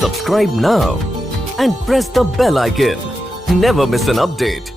Subscribe now and press the bell icon. Never miss an update.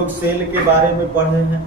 Sale के बारे में पढ़ रहे हैं।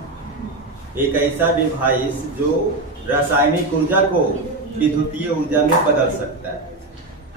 एक ऐसा डिवाइस जो रासायनिक ऊर्जा को विद्युतीय ऊर्जा में बदल सकता है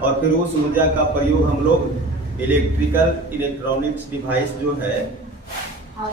और फिर उस ऊर्जा का प्रयोग हम लोग इलेक्ट्रॉनिक्स डिवाइस जो है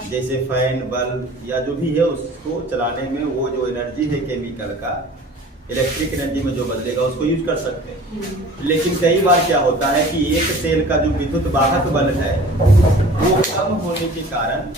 जैसे फैन, बल्ब या जो भी है उसको चलाने में वो जो एनर्जी है केमिकल का इलेक्ट्रिक एनर्जी में जो बदलेगा उसको यूज कर सकते हैं। लेकिन कई बार क्या होता है कि एक सेल का जो विद्युत वाहक बल है वो कम होने के कारण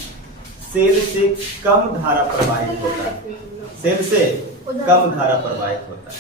सेल से कम धारा प्रवाहित होता है, सेल से कम धारा प्रवाहित होता है।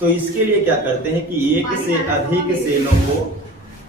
तो इसके लिए क्या करते हैं कि एक से अधिक सेलों को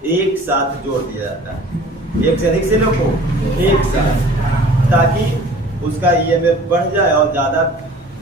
एक साथ जोड़ दिया जाता है, एक से अधिक सेलों को एक साथ, ताकि उसका ईएमएफ बढ़ जाए और ज्यादा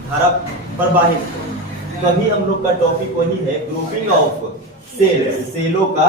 धारा प्रवाहित हो। तो अभी हम लोग का टॉपिक वही है, ग्रुपिंग ऑफ सेल, सेलों का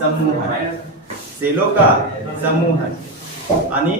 समूहन, सेलों का समूहन, यानी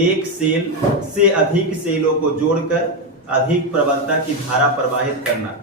एक सेल से अधिक सेलों को जोड़कर अधिक प्रबलता की धारा प्रवाहित करना,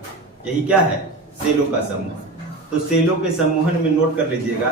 यही क्या है, सेलों का समूह। तो सेलों के समूहन में नोट कर लीजिएगा,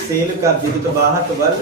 सेल का विद्युत वाहक बल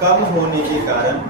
कम होने के कारण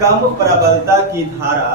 कम प्रबलता की धारा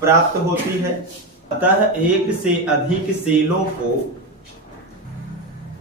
प्राप्त होती है। अतः एक से अधिक सेलों को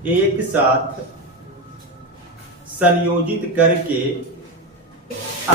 एक साथ संयोजित करके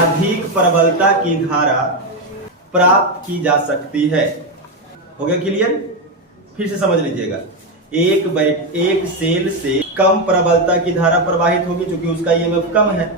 अधिक प्रबलता की धारा प्राप्त की जा सकती है। हो गया क्लियर? फिर से समझ लीजिएगा, एक सेल से कम प्रबलता की धारा प्रवाहित होगी क्योंकि उसका ईएमएफ कम है,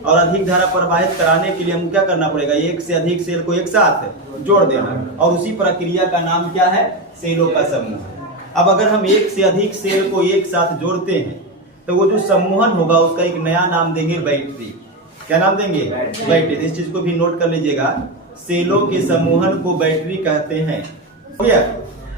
और अधिक धारा प्रवाहित कराने के लिए हमको क्या करना पड़ेगा, एक से अधिक सेल को एक साथ जोड़ देना, और उसी प्रक्रिया का नाम क्या है, सेलों का समूह। अब अगर हम एक से अधिक सेल को एक साथ जोड़ते हैं तो वो जो समूहन होगा उसका एक नया नाम देंगे, बैटरी। क्या नाम देंगे, बैटरी। इस चीज को भी नोट कर लीजिएगा, सेलों के समूहन को बैटरी कहते हैं। हो गया?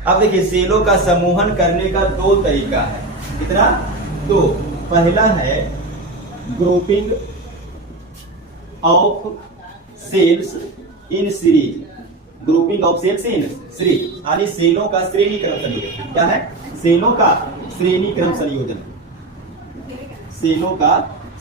अब देखिए, सेलों का समूहन करने का दो तरीका है। कितना? दो। पहला है grouping of cells in series, grouping of cells in series, यानी सेलों का श्रेणी क्रम संयोजन। क्या है? सेलों का श्रेणी क्रम संयोजन, सेलों का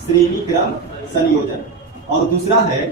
श्रेणी क्रम संयोजन। और दूसरा है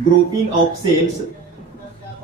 grouping of cells,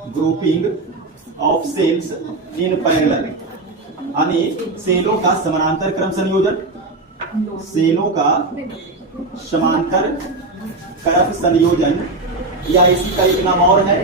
grouping of cells in parallel, यानी सेलों का समानांतर क्रम संयोजन, सेलों का समांतर क्रम संयोजन, या इसी का एक नाम और है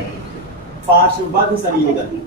पार्श्वबद्ध संयोजन।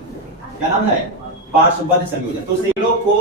क्या नाम है? पार्श्वबद्ध संयोजन। तो सेलों को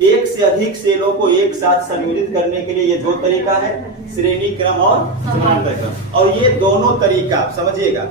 एक से अधिक सेलों को एक साथ संयोजित करने के लिए ये दो तरीका है, श्रेणी क्रम और समांतर क्रम। और ये दोनों तरीका आप समझिएगा,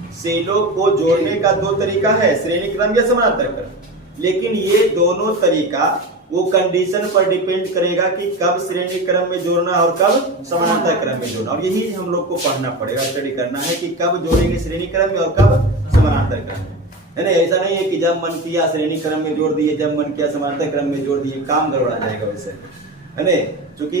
सेलों को जोड़ने का दो तरीका है, श्रेणी क्रम या समांतर क्रम। लेकिन ये दोनों तरीका वो कंडीशन पर डिपेंड करेगा कि कब श्रेणी क्रम में जोड़ना और कब समानांतर क्रम में जोड़ना। और यही हम लोग को पढ़ना पड़ेगा, स्टडी करना है कि कब जोड़ेंगे श्रेणी क्रम में और कब समानांतर क्रम में। है ना? ऐसा नहीं है कि जब मन किया श्रेणी क्रम में जोड़ दिए, जब मन किया समानांतर क्रम में जोड़ दिए, काम गड़बड़ा जाएगा वैसे। है ना? क्योंकि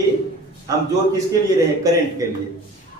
हम जोड़ किसके लिए रहे, करंट के लिए।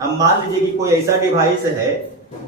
हम मान लीजिए कि कोई ऐसा डिवाइस है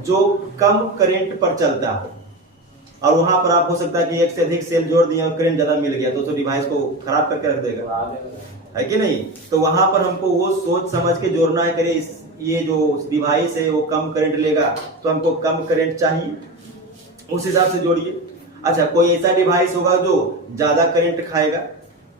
जो कम करंट पर चलता हो, और वहां पर आप हो सकता है कि एक से अधिक सेल जोड़ दिए और करंट ज्यादा मिल गया तो डिवाइस को खराब करके रख देगा, है कि नहीं? तो वहां पर हमको वो सोच समझ के जोड़ना है, करे ये जो डिवाइस है वो कम करंट लेगा तो हमको कम करंट चाहिए, उस हिसाब से जोड़िए। अच्छा, कोई ऐसा डिवाइस होगा जो ज्यादा करंट खाएगा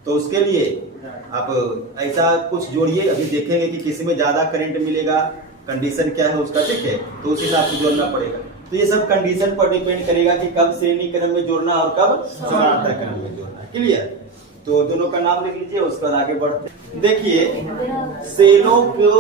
तो उसके लिए आप ऐसा कुछ जोड़िए। अभी देखेंगे कि किसी में ज्यादा करंट मिलेगा, कंडीशन क्या है उसका, ठीक है? तो उस हिसाब से जोड़ना पड़ेगा। तो ये सब कंडीशन पर डिपेंड करेगा कि कब श्रेणी क्रम में जोड़ना और कब समानांतर क्रम में जोड़ना। क्लियर? तो दोनों का नाम लिख लीजिए, उसके बाद आगे बढ़ते। देखिए, सेलों को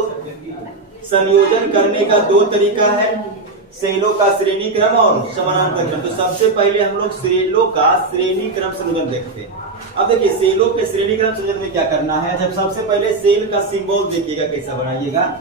संयोजन करने का दो तरीका है, सेलों का श्रेणी क्रम और समानांतर क्रम। तो सबसे पहले हम लोग सेलों का श्रेणी क्रम संयोजन देखते हैं। अब देखिए, सेलों के श्रेणी क्रम संयोजन में क्या करना है, जब सबसे पहले सेल का सिंबल देखिएगा, कैसा बनाइएगा।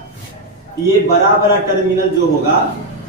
ये बड़ा बड़ा टर्मिनल जो होगा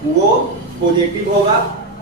वो पॉजिटिव होगा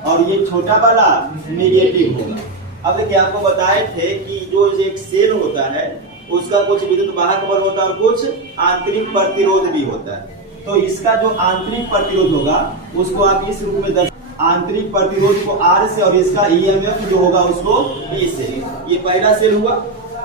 और ये छोटा वाला नेगेटिव होगा। अब देखिए, आपको बताए थे कि जो एक सेल होता है उसका कुछ विद्युत वाहक बल होता है और कुछ आंतरिक प्रतिरोध भी होता है। तो इसका जो आंतरिक प्रतिरोध होगा उसको आप इस रूप में आंतरिक प्रतिरोध को R से और इसका EMF जो होगा उसको E से। ये पहला सेल हुआ।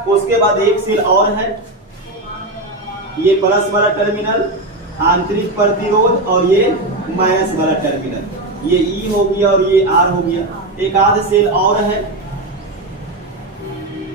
उसके बाद एक सेल और है, ये प्लस वाला टर्मिनल आंतरिक प्रतिरोध और ये माइनस वाला टर्मिनल, ये E हो गया और ये R हो गया। एक आध सेल और है,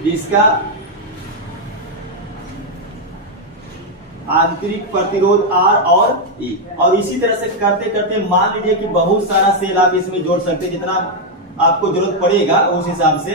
इसका आंतरिक प्रतिरोध R और E। और इसी तरह से करते करते मान लीजिए कि बहुत सारा सेल आप इसमें जोड़ सकते हैं, जितना आपको जरूरत पड़ेगा उस हिसाब से।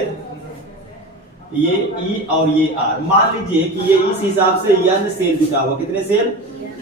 ये E और ये R, मान लीजिए कि ये इस हिसाब से N सेल जुटा हुआ। कितने सेल?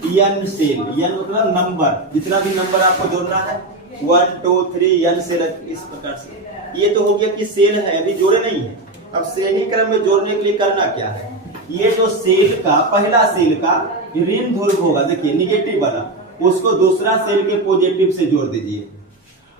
N cell. N मतलब नंबर, जितना भी नंबर आपको जोड़ना है 1 2 3 N सेल, इस प्रकार से। ये तो हो गया कि सेल है, अभी जोड़े नहीं है। अब श्रेणी क्रम में जोड़ने के लिए करना क्या है, ये जो सेल का पहला सेल का ऋण ध्रुव होगा, देखिए निगेटिव वाला, उसको दूसरा सेल के पॉजिटिव से जोड़ दीजिए।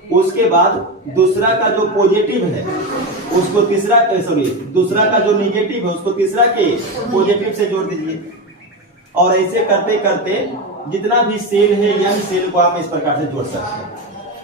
उसके बाद दूसरा का जो पॉजिटिव है उसको तीसरा, दूसरा का जो निगेटिव है उसको तीसरा के पॉजिटिव से जोड़ दीजिए। और ऐसे करते करते जितना भी सेल है N सेल को आप इस प्रकार से जोड़ सकते हैं।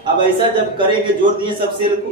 अब ऐसा जब करेंगे, जोड़ दिए सब सेल को,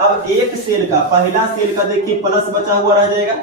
अब एक सेल का पहला सेल का देखिए प्लस बचा हुआ रह जाएगा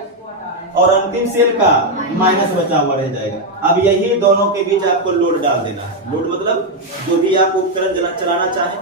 और अंतिम सेल का माइनस बचा हुआ रह जाएगा। अब यही दोनों के बीच आपको लोड डाल देना है। लोड मतलब जो भी आप उपकरण चलाना चाहें,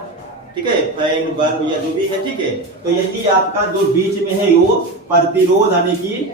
ठीक है, फैन बल्ब या जो भी है, ठीक है। तो यही आपका जो बीच में है वो प्रतिरोध, यानी कि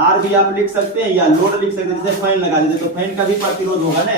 R भी आप लिख सकते हैं या लोड लिख सकते हैं। जैसे फैन लगा दीजिए तो फैन का भी प्रतिरोध होगा ना,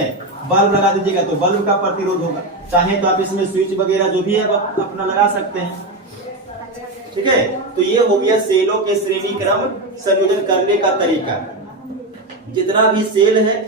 बल्ब लगा दीजिएगा तो बल्ब का प्रतिरोध होगा। चाहे तो आप इसमें स्विच वगैरह जो भी है अपना लगा सकते हैं, ठीक है। तो ये हो गया सेलों के श्रेणी क्रम संयोजन करने का तरीका। जितना भी सेल है,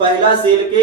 पहला सेल के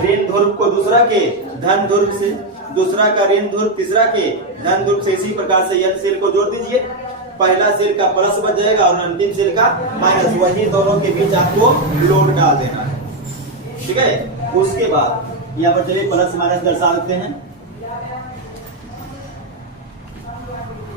ऋण ध्रुव को दूसरा के धन ध्रुव से, दूसरा का ऋण ध्रुव तीसरा के धन ध्रुव से, इसी प्रकार से N सेल को जोड़ दीजिए। पहला सेल का प्लस बच जाएगा और अंतिम सेल का माइनस, वही दोनों के बीच आपको लोड डाल देना है, ठीक है। उसके बाद यहाँ पर चलिए प्लस माइनस दर्शा देते हैं।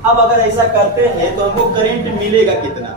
अब अगर ऐसा करते हैं तो हमको करंट मिलेगा कितना,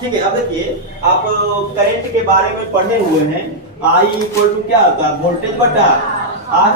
ठीक है। अब देखिए आप करंट के बारे में पढ़े हुए हैं, I इक्वल टू क्या होता है, वोल्टेज बटा R।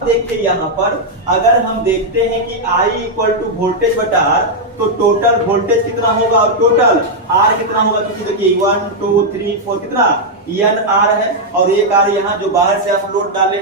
देखिए यहाँ पर अगर हम देखते हैं कि I इक्वल टू वोल्टेज बटा R, तो टोटल वोल्टेज कितना होगा और टोटल R कितना होगा, क्योंकि देखिए 1 2 3 4 कितना N R है और एक R यहाँ जो बाहर से आप लोड डाले,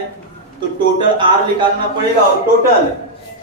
तो टोटल R निकालना पड़ेगा और टोटल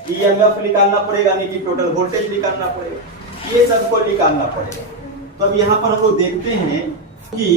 EMF निकालना पड़ेगा, यानी कि टोटल वोल्टेज निकालना पड़ेगा। ये सबको निकालना पड़ेगा। तो अब यहाँ पर हम लोग देखते हैं कि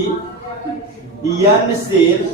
N सेल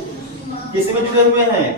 किस में जुड़े हुए हैं,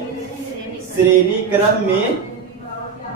श्रेणी क्रम में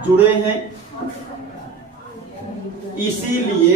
जुड़े हैं। इसीलिए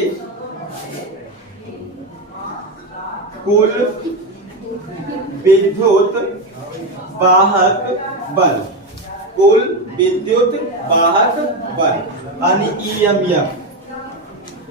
कुल विद्युत वाहक बल, कुल विद्युत वाहक बल यानी EMF।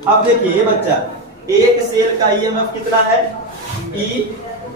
अब देखिए बच्चा, एक सेल का EMF कितना है, E,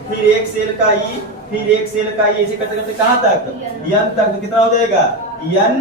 फिर एक सेल का E, फिर एक सेल का E, इसे करते करते कहां तक, N तक। तो कितना हो जाएगा N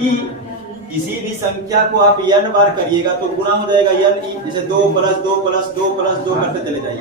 E। किसी भी संख्या को आप N बार करिएगा तो गुणा हो जाएगा N E। जैसे 2 + 2 + 2 + 2 करते चले जाइए,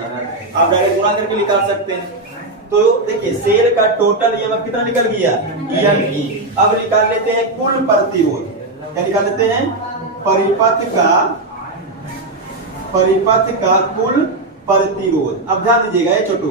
आप डायरेक्ट गुणा करके निकाल सकते हैं। तो देखिए सेल का टोटल EMF कितना निकल गया, N E। अब निकाल लेते हैं कुल प्रतिरोध, क्या निकाल लेते हैं, परिपथ का कुल प्रतिरोध। अब ध्यान दीजिएगा ये छोटू,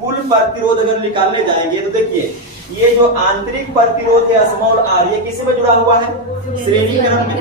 कुल प्रतिरोध अगर निकालने जाएंगे तो देखिए ये जो आंतरिक प्रतिरोध है स्मॉल r, ये किस में जुड़ा हुआ है, श्रेणी क्रम में।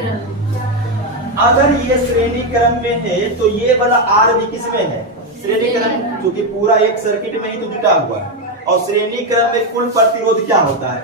अगर ये श्रेणी क्रम में है तो ये वाला R भी किस में है, श्रेणी क्रम, क्योंकि पूरा एक सर्किट में ही तो जुटा हुआ है। और श्रेणी क्रम में कुल प्रतिरोध क्या होता है,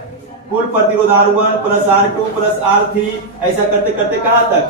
कुल प्रतिरोध R1 + R2 + R3, ऐसा करते करते कहां तक,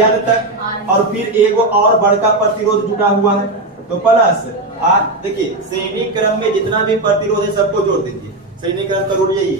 N तक। और फिर एक और बड़का प्रतिरोध जुटा हुआ है तो प्लस R। देखिए श्रेणी क्रम में जितना भी प्रतिरोध है सबको जोड़ दीजिए, श्रेणी क्रम का रूल यही।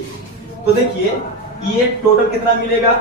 तो देखिए ये टोटल कितना मिलेगा,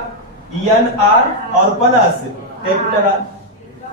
N R और प्लस कैपिटल R।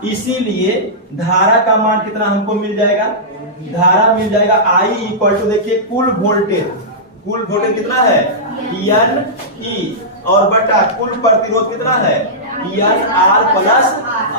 इसीलिए धारा का मान कितना हमको मिल जाएगा, धारा मिल जाएगा I इक्वल टू, देखिए कुल वोल्टेज, कुल वोल्टेज कितना है N E और बटा कुल प्रतिरोध कितना है N R +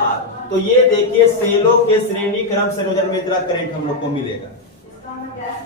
R। तो ये देखिए सेलों के श्रेणी क्रम संयोजन में इतना करंट हम लोग को मिलेगा।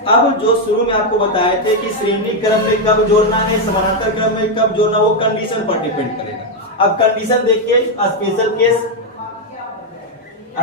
अब जो शुरू में आपको बताए थे कि श्रेणी क्रम में कब जोड़ना है, समानांतर क्रम में कब जोड़ना, वो कंडीशन पर डिपेंड करेगा। अब कंडीशन देखिए,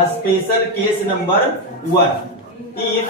special case number 1, if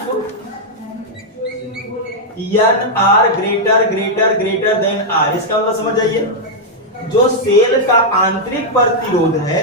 n R greater than R. इसका मतलब समझ जाइए, जो सेल का आंतरिक प्रतिरोध है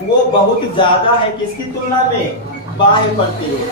वो बहुत ज्यादा है किसकी तुलना में, बाह्य प्रतिरोध।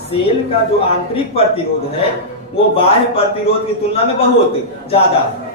सेल का जो आंतरिक प्रतिरोध है वो बाह्य प्रतिरोध की तुलना में बहुत ज्यादा है।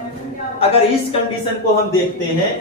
अगर इस कंडीशन को हम देखते हैं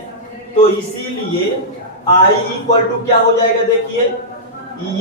तो इसीलिए I इक्वल टू क्या हो जाएगा, देखिए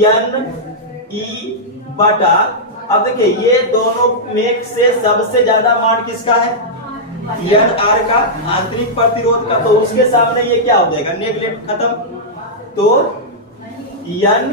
n E बटा, अब देखिए ये दोनों में से सबसे ज्यादा मान किसका है, n R का, आंतरिक प्रतिरोध का, तो उसके सामने ये क्या हो जाएगा, नेगलेक्ट, खत्म। तो n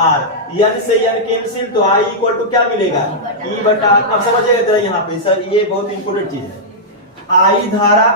R, n से n कैंसिल, तो I इक्वल टू क्या मिलेगा, E बटा। अब समझिएगा जरा यहाँ पे सर, ये बहुत इंपोर्टेंट चीज है। I धारा,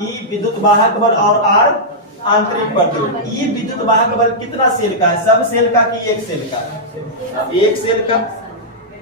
E विद्युत वाहक बल और R आंतरिक प्रतिरोध। E विद्युत वाहक बल कितना सेल का है, सब सेल का कि एक सेल का, एक सेल का।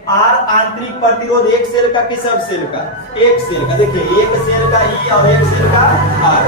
R आंतरिक प्रतिरोध एक सेल का कि सब सेल का, एक सेल का। देखिए एक सेल का E और एक सेल का R।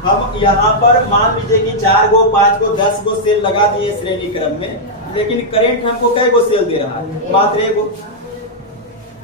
हम यहाँ पर मान लीजिए कि 4 गो 5 गो 10 गो सेल लगा दिए श्रेणी क्रम में, लेकिन करंट हमको कई गो सेल दे रहा है, मात्र एक गो।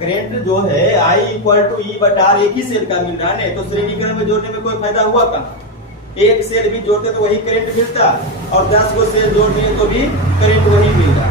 करंट जो है I इक्वल टू E बटा R, एक ही सेल का मिल रहा है, तो श्रेणी क्रम में जोड़ने में कोई फायदा हुआ कहाँ। एक सेल भी जोड़ते तो वही करंट मिलता, और 10 गो सेल जोड़ दिए तो भी करंट वही मिलता।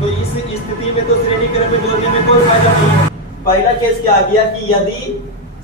तो इस स्थिति में तो श्रेणी क्रम में जोड़ने में कोई फायदा नहीं है। पहला केस क्या आ गया कि यदि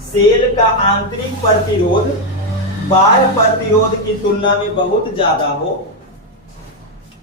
सेल का आंतरिक प्रतिरोध बाह्य प्रतिरोध की तुलना में बहुत ज्यादा हो,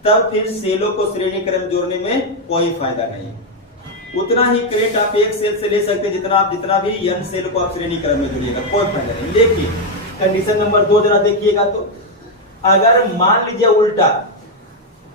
तब फिर सेलों को श्रेणी क्रम जोड़ने में कोई फायदा नहीं है। उतना ही करंट आप एक सेल से ले सकते हैं जितना भी n सेल को आप श्रेणी क्रम में जोड़िएगा, कोई फायदा नहीं। लेकिन कंडीशन नंबर 2 जरा देखिएगा, तो अगर मान लीजिए उल्टा,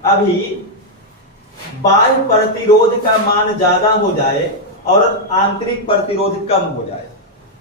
अभी बाह्य प्रतिरोध का मान ज्यादा हो जाए और आंतरिक प्रतिरोध कम हो जाए।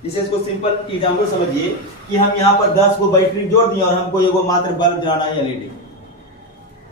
जिसे इसको सिंपल एग्जाम्पल समझिए कि हम यहाँ पर 10 को बैटरी जोड़ दिए और हमको एगो मात्र बल्ब जलाना है, एलईडी।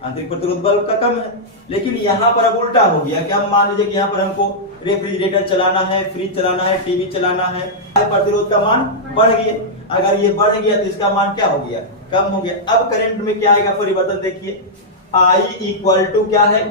आंतरिक प्रतिरोध बल्ब का कम है, लेकिन यहाँ पर अब उल्टा हो गया कि हम मान लीजिए कि यहाँ पर हमको रेफ्रिजरेटर चलाना है, फ्रिज चलाना है, टीवी चलाना है, प्रतिरोध का मान बढ़ गया। अगर ये बढ़ गया तो इसका मान क्या हो गया, कम हो गया। अब करंट में क्या आएगा परिवर्तन, देखिए I इक्वल टू क्या है,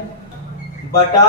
बटा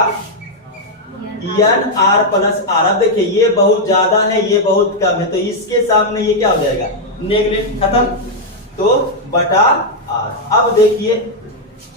n R प्लस R। अब देखिए ये बहुत ज्यादा है, ये बहुत कम है, तो इसके सामने ये क्या हो जाएगा, नेगलेक्ट, खत्म। तो बटा R। अब देखिए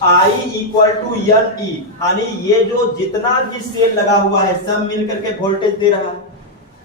I equal to n E, यानी ये जो जितना भी सेल लगा हुआ है सब मिल करके वोल्टेज दे रहा है।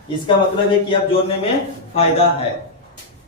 इसका मतलब है कि अब जोड़ने में फायदा है।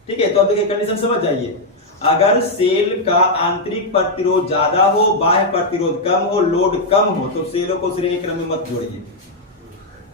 ठीक है, तो अब देखिए कंडीशन समझ जाइए। अगर सेल का आंतरिक प्रतिरोध ज्यादा हो, बाह्य प्रतिरोध कम हो, लोड कम हो, तो सेलों को श्रेणी क्रम में मत जोड़िए,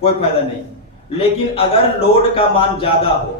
कोई फायदा नहीं। लेकिन अगर लोड का मान ज्यादा हो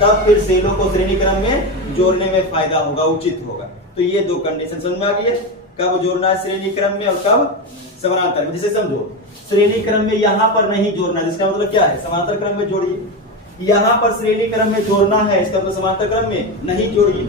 तब फिर सेलों को श्रेणी क्रम में जोड़ने में फायदा होगा, उचित होगा। तो ये दो कंडीशन समझ में आ गई है, कब जोड़ना है श्रेणी क्रम में और कब समानांतर में। जैसे समझो श्रेणी क्रम में यहाँ पर नहीं जोड़ना, जिसका मतलब क्या है, समानांतर क्रम में जोड़िए। यहाँ पर श्रेणी क्रम में जोड़ना है, इसका मतलब समानांतर क्रम में नहीं जोड़िए,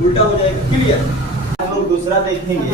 उल्टा हो जाएगा। क्लियर। हम लोग दूसरा देखेंगे,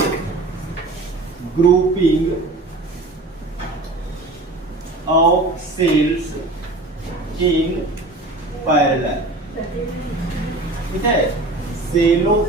grouping of cells in parallel. ठीक है, सेलों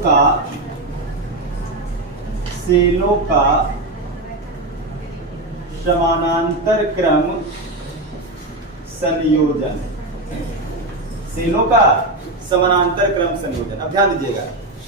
का समानांतर क्रम संयोजन। सेलों का समानांतर क्रम संयोजन। अब ध्यान दीजिएगा,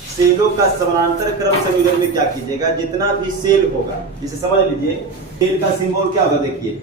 सेलों का समानांतर क्रम संयोजन में क्या कीजिएगा, जितना भी सेल होगा, जिसे समझ लीजिए सेल का सिंबल क्या होगा, देखिए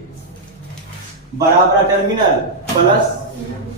बड़ा वाला टर्मिनल प्लस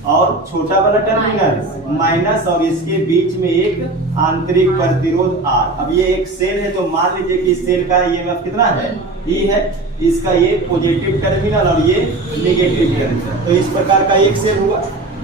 और छोटा वाला टर्मिनल माइनस, और इसके बीच में एक आंतरिक प्रतिरोध R। अब ये एक सेल है, तो मान लीजिए कि इस सेल का ईएमएफ कितना है, E है, इसका ये पॉजिटिव टर्मिनल और ये नेगेटिव टर्मिनल। तो इस प्रकार का एक सेल हुआ।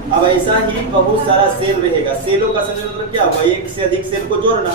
अब ऐसा ही बहुत सारा सेल रहेगा। सेलों का संयोजन मतलब क्या हुआ, एक से अधिक सेल को जोड़ना।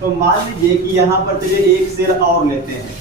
तो मान लीजिए कि यहाँ पर चलिए एक सेल और लेते हैं,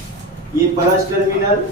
ये प्लस टर्मिनल,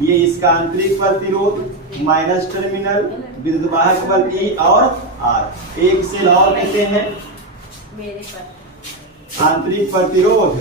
ये इसका आंतरिक प्रतिरोध माइनस टर्मिनल, विद्युत वाहक बल E और R। एक सेल और लेते हैं, आंतरिक प्रतिरोध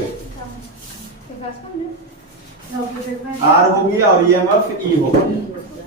आर हो गया और ईएमएफ ई हो गया।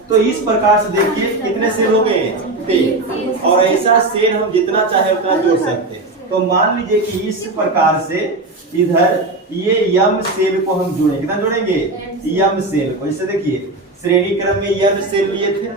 तो इस प्रकार से देखिए कितने सेल हो गए, 3, और ऐसा सेल हम जितना चाहे उतना जोड़ सकते हैं। तो मान लीजिए कि इस प्रकार से इधर ये यम सेल को हम जोड़ेंगे, कितना जोड़ेंगे, यम सेल को। जैसे देखिए श्रेणी क्रम में यन सेल लिए थे,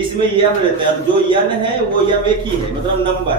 इसमें यम लेते हैं, जो यन है वो यम एक ही है, मतलब नंबर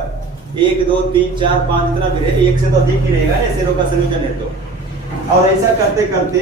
1 2 3 4 5 इतना भी रहे, एक से तो अधिक ही रहेगा ना सेलों का संयोजन है तो। और ऐसा करते करते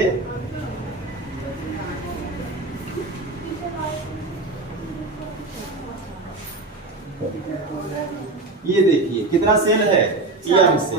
ये देखिए कितना सेल है, यम से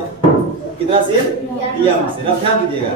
कितना सेल, यम से। अब ध्यान दीजिएगा,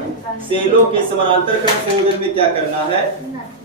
सेलों के समानांतर क्रम संयोजन में क्या करना है,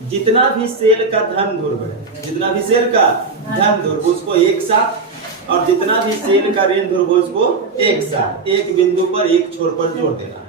जितना भी सेल का धन ध्रुव है, जितना भी सेल का धन ध्रुव उसको एक साथ, और जितना भी सेल का ऋण ध्रुव उसको एक साथ, एक बिंदु पर एक छोर पर जोड़ देना है।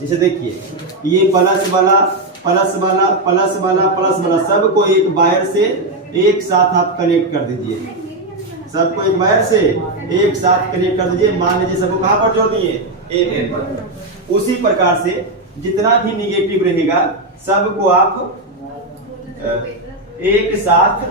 जैसे देखिए ये प्लस वाला प्लस वाला प्लस वाला प्लस वाला सबको एक वायर से एक साथ आप कनेक्ट कर दीजिए, सबको एक वायर से एक साथ कनेक्ट कर दीजिए। मान लीजिए सबको कहां पर जोड़ दिए, एक पर। उसी प्रकार से जितना भी निगेटिव रहेगा सबको आप एक साथ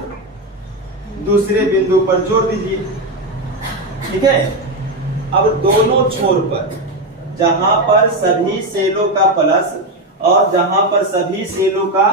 दूसरे बिंदु पर जोड़ दीजिए, ठीक है। अब दोनों छोर पर जहां पर सभी सेलों का प्लस और जहां पर सभी सेलों का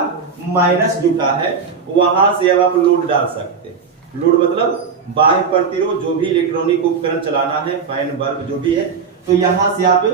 माइनस जुटा है वहां से अब आप लोड डाल सकते हैं। लोड मतलब बाह्य प्रतिरोध, जो भी इलेक्ट्रॉनिक उपकरण चलाना है, फैन बल्ब जो भी है, तो यहां से आप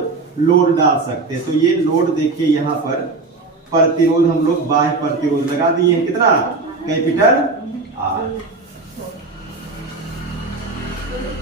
लोड डाल सकते हैं। तो ये लोड देखिए यहाँ पर प्रतिरोध हम लोग बाह्य प्रतिरोध लगा दिए हैं, कितना, कैपिटल आर।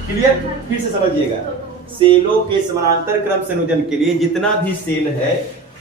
क्लियर, फिर से समझिएगा, सेलों के समानांतर क्रम संयोजन के लिए जितना भी सेल है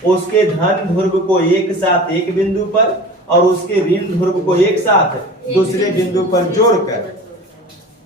उसके धन ध्रुव को एक साथ एक बिंदु पर और उसके ऋण ध्रुव को एक साथ दूसरे बिंदु पर जोड़कर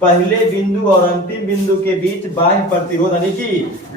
पहले बिंदु और अंतिम बिंदु के बीच बाह्य प्रतिरोध यानी कि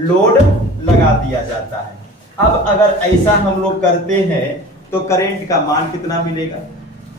लोड लगा दिया जाता है। अब अगर ऐसा हम लोग करते हैं तो करंट का मान कितना मिलेगा,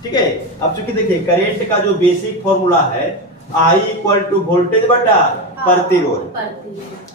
ठीक है। अब चूंकि देखिए करंट का जो बेसिक फॉर्मूला है I = वोल्टेज बटा प्रतिरोध।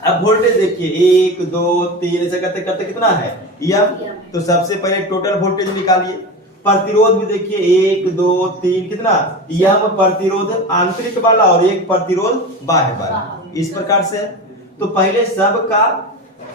अब वोल्टेज देखिए 1 2 3 ऐसे करते करते कितना है, यम। तो सबसे पहले टोटल वोल्टेज निकालिए। प्रतिरोध भी देखिए 1 2 3 कितना, यम प्रतिरोध आंतरिक वाला और एक प्रतिरोध बाह्य वाला, इस प्रकार से। तो पहले सबका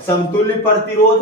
समतुल्य प्रतिरोध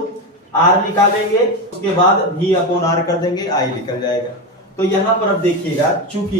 R निकालेंगे, उसके बाद V/R कर देंगे, I निकल जाएगा। तो यहाँ पर अब देखिएगा, चूंकि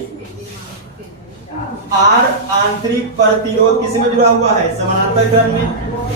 R आंतरिक प्रतिरोध किस में जुड़ा हुआ है, समानांतर क्रम में,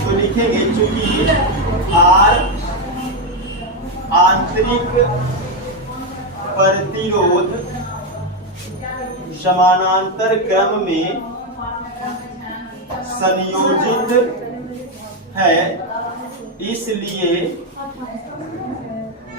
तो लिखेंगे चूंकि R आंतरिक प्रतिरोध समानांतर क्रम में संयोजित है, इसलिए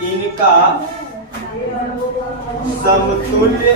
इनका समतुल्य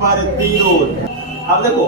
प्रतिरोध। अब देखो,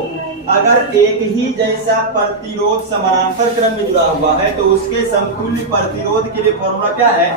अगर एक ही जैसा प्रतिरोध समानांतर क्रम में जुड़ा हुआ है तो उसके समतुल्य प्रतिरोध के लिए फॉर्मूला क्या है,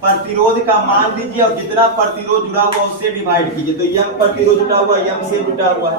प्रतिरोध का मान दीजिए और जितना प्रतिरोध जुड़ा हुआ उससे डिवाइड कीजिए। तो यम प्रतिरोध जुड़ा हुआ यम से जुड़ा हुआ है,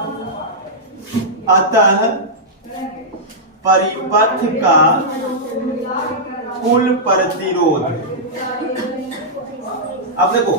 अतः परिपथ का कुल प्रतिरोध। अब देखो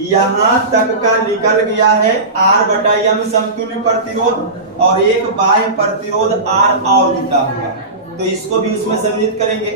यहां तक का निकल गया है R/M समतुल्य प्रतिरोध और एक बाह्य प्रतिरोध R और जुटा हुआ, तो इसको भी इसमें सम्मिलित करेंगे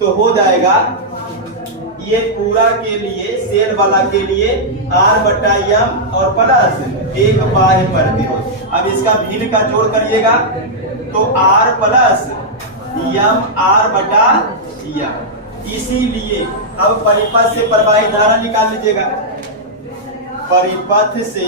तो हो जाएगा ये पूरा के लिए सेल वाला के लिए R/M और प्लस एक बाह्य प्रतिरोध। अब इसका भिन्न का जोड़ करिएगा तो R + M R/M। इसीलिए अब परिपथ से प्रवाहित धारा निकाल लीजिएगा। परिपथ से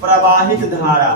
प्रवाहित धारा,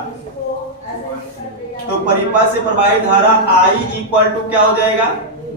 तो परिपथ से प्रवाहित धारा I = क्या हो जाएगा,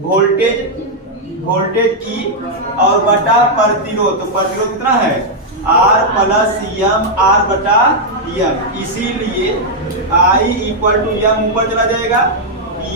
वोल्टेज E और बटा प्रतिरोध। तो प्रतिरोध कितना है, R + M R/M। इसीलिए I = M ऊपर चला जाएगा,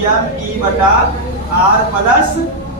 M E/R +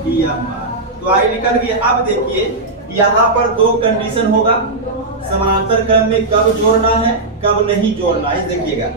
EM। तो I निकल गया। अब देखिए यहाँ पर दो कंडीशन होगा, समानांतर क्रम में कब जोड़ना है कब नहीं जोड़ना है। देखिएगा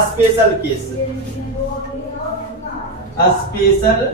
special case, special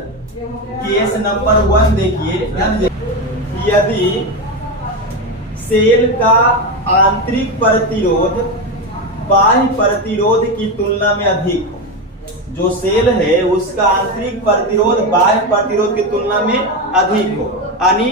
case number 1 देखिए, यदि सेल का आंतरिक प्रतिरोध बाह्य प्रतिरोध की तुलना में अधिक हो, जो सेल है उसका आंतरिक प्रतिरोध बाह्य प्रतिरोध की तुलना में अधिक हो, यानी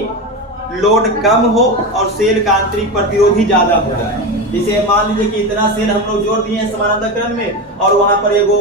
लोड कम हो और सेल का आंतरिक प्रतिरोध ही ज्यादा हो जाए। जैसे मान लीजिए कि इतना सेल हम लोग जोड़ दिए हैं समानांतर क्रम में और वहां पर एगो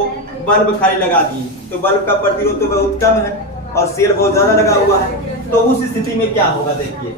बल्ब खाली लगा दिए, तो बल्ब का प्रतिरोध तो बहुत कम है और सेल बहुत ज्यादा लगा हुआ है। तो उस स्थिति में क्या होगा, देखिए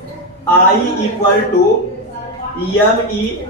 I equal to M E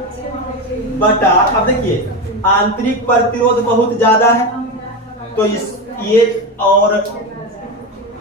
बटा, अब देखिए आंतरिक प्रतिरोध बहुत ज्यादा है तो ये और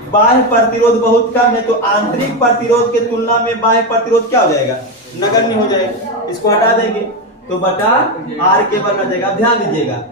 बाह्य प्रतिरोध बहुत कम है, तो आंतरिक प्रतिरोध के तुलना में बाह्य प्रतिरोध क्या हो जाएगा, नगण्य हो जाएगा। इसको हटा देंगे तो बटा आर केवल रह जाएगा। ध्यान दीजिएगा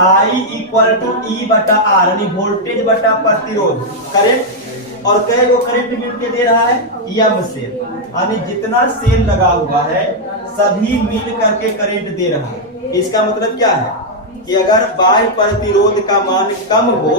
I इक्वल टू ई बटा आर, यानी वोल्टेज बटा प्रतिरोध, करेंट, और कई गो करंट मिलके दे रहा है एम सेल, यानी जितना सेल लगा हुआ है सभी मिल करके करंट दे रहा है। इसका मतलब क्या है कि अगर बाह्य प्रतिरोध का मान कम हो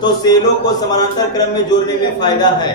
तो सेलों को समानांतर क्रम में जोड़ने में फायदा है।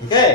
ठीक है,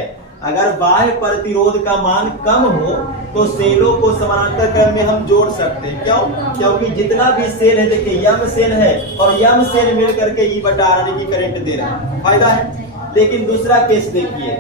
अगर बाह्य प्रतिरोध का मान कम हो तो सेलों को समानांतर क्रम में हम जोड़ सकते हैं। क्यों? क्योंकि जितना भी सेल है, देखिए यम सेल है और यम सेल मिल करके ई बटा आर यानी कि करंट दे रहा है, फायदा है। लेकिन दूसरा केस देखिए,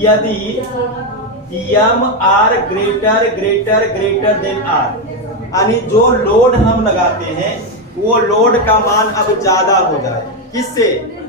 यदि M R greater greater greater than R, यानी जो लोड हम लगाते हैं वो लोड का मान अब ज्यादा हो जाए, किससे,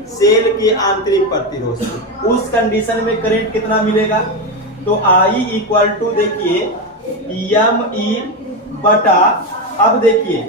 सेल के आंतरिक प्रतिरोध से, उस कंडीशन में करंट कितना मिलेगा, तो I इक्वल टू देखिए एम ई बटा, अब देखिए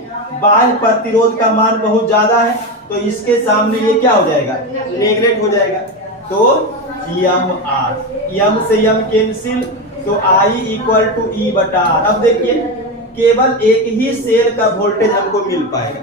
बाह्य प्रतिरोध का मान बहुत ज्यादा है तो इसके सामने ये क्या हो जाएगा, नेगलेक्ट हो जाएगा, तो एम आर, एम से एम कैंसिल, तो I इक्वल टू ई बटा आर। अब देखिए केवल एक ही सेल का वोल्टेज हमको मिल पाएगा,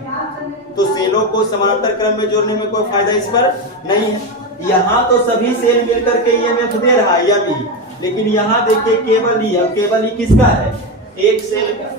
तो सेलों को समानांतर क्रम में जोड़ने में कोई फायदा इस पर नहीं है। यहाँ तो सभी सेल मिलकर के ईएमएफ दे रहा है एम ई, लेकिन यहाँ देखिए केवल ई किसका है, एक सेल का।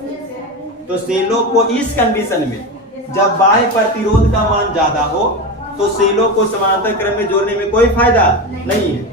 तो सेलों को इस कंडीशन में जब बाह्य प्रतिरोध का मान ज्यादा हो तो सेलों को समानांतर क्रम में जोड़ने में कोई फायदा नहीं है,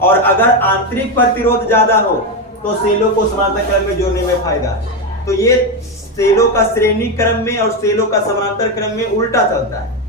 और अगर आंतरिक प्रतिरोध ज्यादा हो तो सेलों को समानांतर क्रम में जोड़ने में फायदा है। तो ये सेलों का श्रेणी क्रम में और सेलों का समानांतर क्रम में उल्टा चलता है।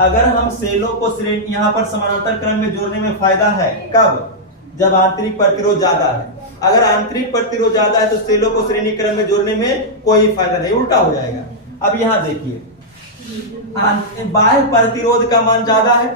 अगर हम सेलों को श्रेणी यहाँ पर समानांतर क्रम में जोड़ने में फायदा है, कब, जब आंतरिक प्रतिरोध ज्यादा है। अगर आंतरिक प्रतिरोध ज्यादा है तो सेलों को श्रेणी क्रम में जोड़ने में कोई फायदा नहीं, उल्टा हो जाएगा। अब यहाँ देखिए बाह्य प्रतिरोध का मान ज्यादा है,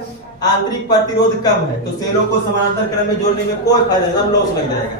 आंतरिक प्रतिरोध कम है, तो सेलों को समानांतर क्रम में जोड़ने में कोई फायदा नहीं, सब लॉस लग जाएगा।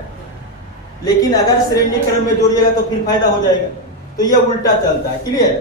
लेकिन अगर श्रेणी क्रम में जोड़िएगा तो फिर फायदा हो जाएगा, तो ये उल्टा चलता है। क्लियर?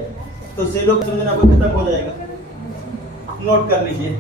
तो सेलों को समझना खत्म हो जाएगा, नोट कर लीजिए।